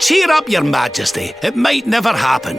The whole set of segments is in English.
Cheer up, Your Majesty. It might never happen.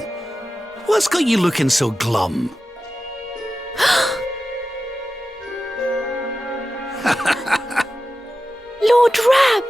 What's got you looking so glum? Lord Rab!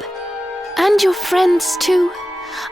And your friends too.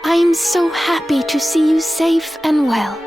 I am so happy to see you safe and well.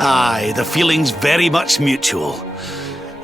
Aye, the feeling's very much mutual.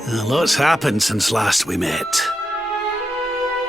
A lot's happened since last we met.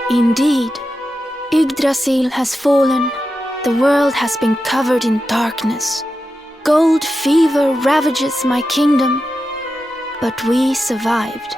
Indeed. Yggdrasil has fallen. The world has been covered in darkness. Gold fever ravages my kingdom. But we survived.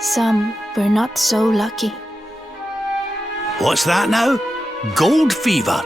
Some were not so lucky. What's that now? Gold fever?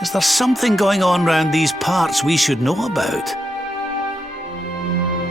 Is there something going on round these parts we should know about?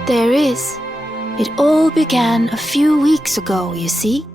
There is. It all began a few weeks ago, you see.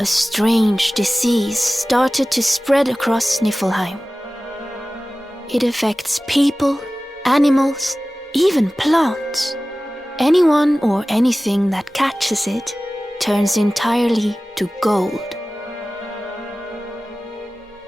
A strange disease started to spread across Niflheim. It affects people, animals, even plants. Anyone or anything that catches it turns entirely to gold.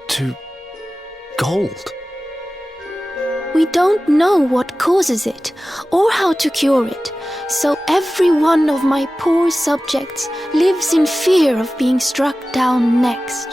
To gold? We don't know what causes it or how to cure it, so every one of my poor subjects lives in fear of being struck down next.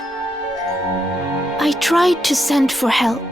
I tried to send for help,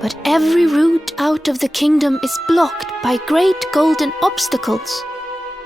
but every route out of the kingdom is blocked by great golden obstacles.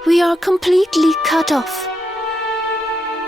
We are completely cut off.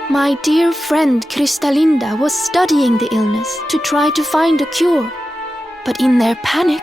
My dear friend Kristalinda was studying the illness to try to find a cure, but in their panic,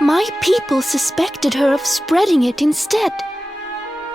my people suspected her of spreading it instead.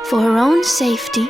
For her own safety,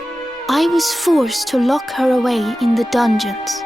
I was forced to lock her away in the dungeons.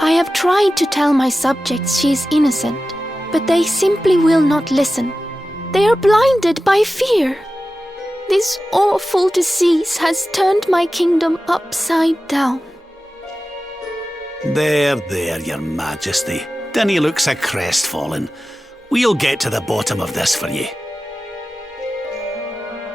I have tried to tell my subjects she is innocent, but they simply will not listen. They are blinded by fear. This awful disease has turned my kingdom upside down. There, Your Majesty. Dinna look so crestfallen. We'll get to the bottom of this for you.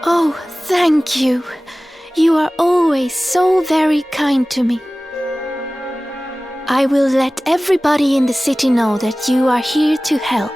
Oh, thank you. You are always so very kind to me. I will let everybody in the city know that you are here to help,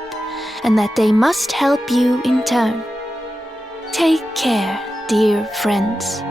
and that they must help you in turn. Take care, dear friends.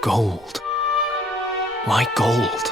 Gold. Why gold?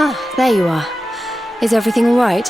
Ah, there you are. Is everything all right?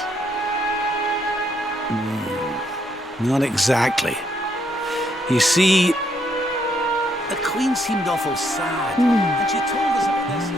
Not exactly. You see, the Queen seemed awful sad, and she told us about this.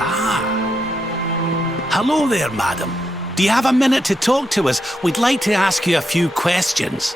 Ah. Hello there, madam. Do you have a minute to talk to us? We'd like to ask you a few questions.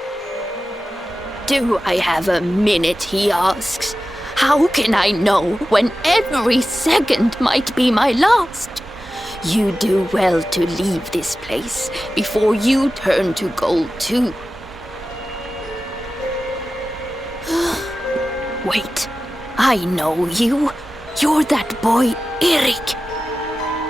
Do I have a minute, he asks. How can I know when every second might be my last? You do well to leave this place before you turn to gold too. Wait, I know you. You're that boy, Eric.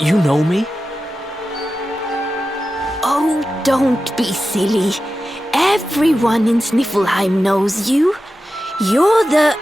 You know me? Oh, don't be silly. Everyone in Sniffelheim knows you. You're the...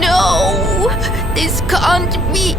No! This can't be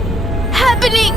happening!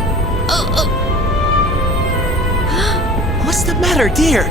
What's the matter, dear?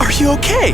Are you okay?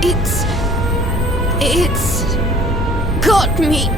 It's got me.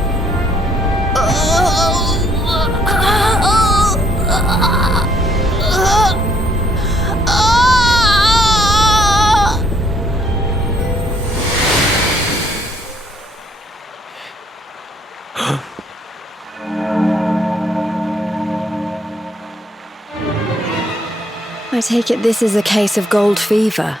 I take it this is a case of gold fever.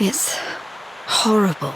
It's horrible.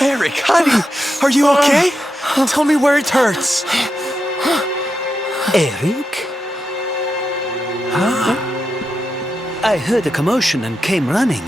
Eric, honey, are you okay? Tell me where it hurts. Eric? I heard a commotion and came running.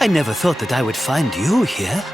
I never thought that I would find you here.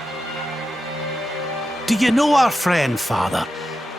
Do you know our friend, Father?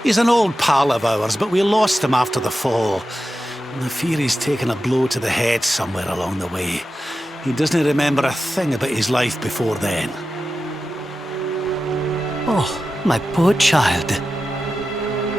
He's an old pal of ours, but we lost him after the fall. I fear he's taken a blow to the head somewhere along the way. He doesn't remember a thing about his life before then. Oh, my poor child.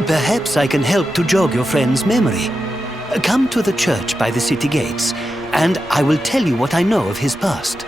Perhaps I can help to jog your friend's memory. Come to the church by the city gates, and I will tell you what I know of his past.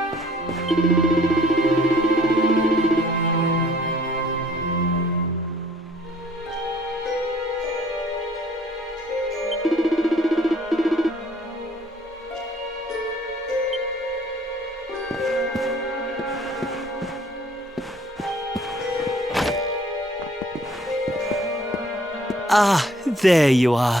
Ah, there you are.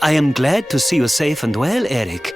I am glad to see you safe and well, Eric.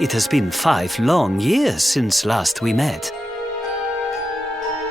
It has been 5 long years since last we met.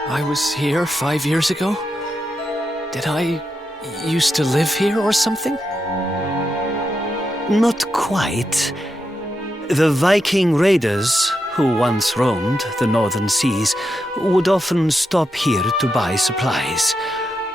I was here 5 years ago? Did I used to live here or something? Not quite. The Viking raiders, who once roamed the northern seas, would often stop here to buy supplies,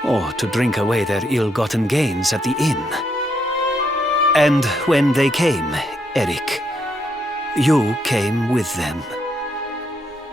or to drink away their ill-gotten gains at the inn. And when they came, Eric, you came with them.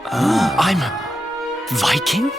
I'm a Viking?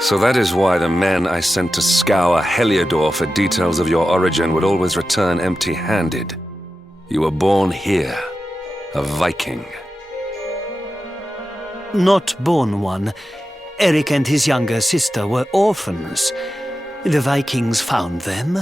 So that is why the men I sent to scour Heliodor for details of your origin would always return empty-handed. You were born here, a Viking. Not born one. Eric and his younger sister were orphans. The Vikings found them,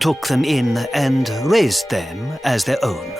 took them in, and raised them as their own.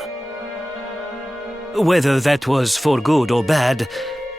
Whether that was for good or bad,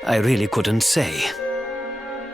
I really couldn't say.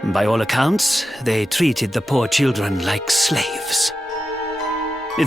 By all accounts, they treated the poor children like slaves.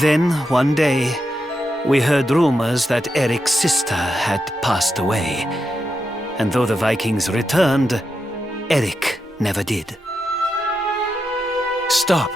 Then, one day, we heard rumors that Eric's sister had passed away. And though the Vikings returned, Eric never did. Stop.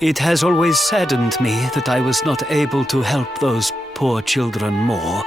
It has always saddened me that I was not able to help those poor children more.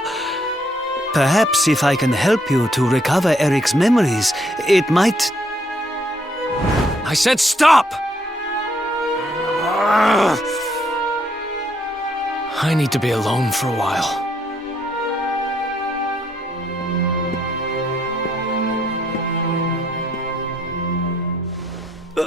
Perhaps if I can help you to recover Eric's memories, it might... I said stop! I need to be alone for a while.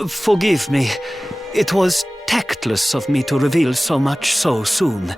Forgive me. It was tactless of me to reveal so much so soon.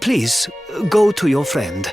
Please, go to your friend.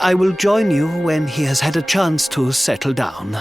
I will join you when he has had a chance to settle down.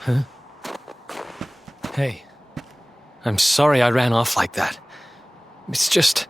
Huh? Hey, I'm sorry I ran off like that. It's just...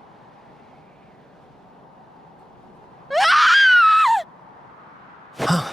Huh.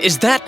Is that...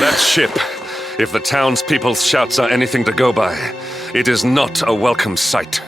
That ship, if the townspeople's shouts are anything to go by, it is not a welcome sight.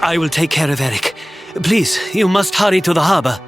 I will take care of Eric. Please, you must hurry to the harbor.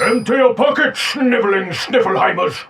Empty your pockets, sniveling Sniffelheimers.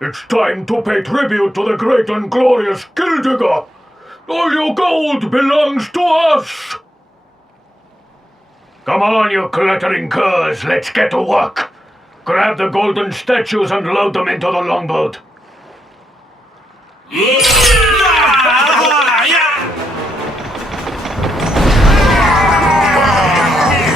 It's time to pay tribute to the great and glorious Gildigger. All your gold belongs to us. Come on, you clattering curs, let's get to work. Grab the golden statues and load them into the longboat. Yes,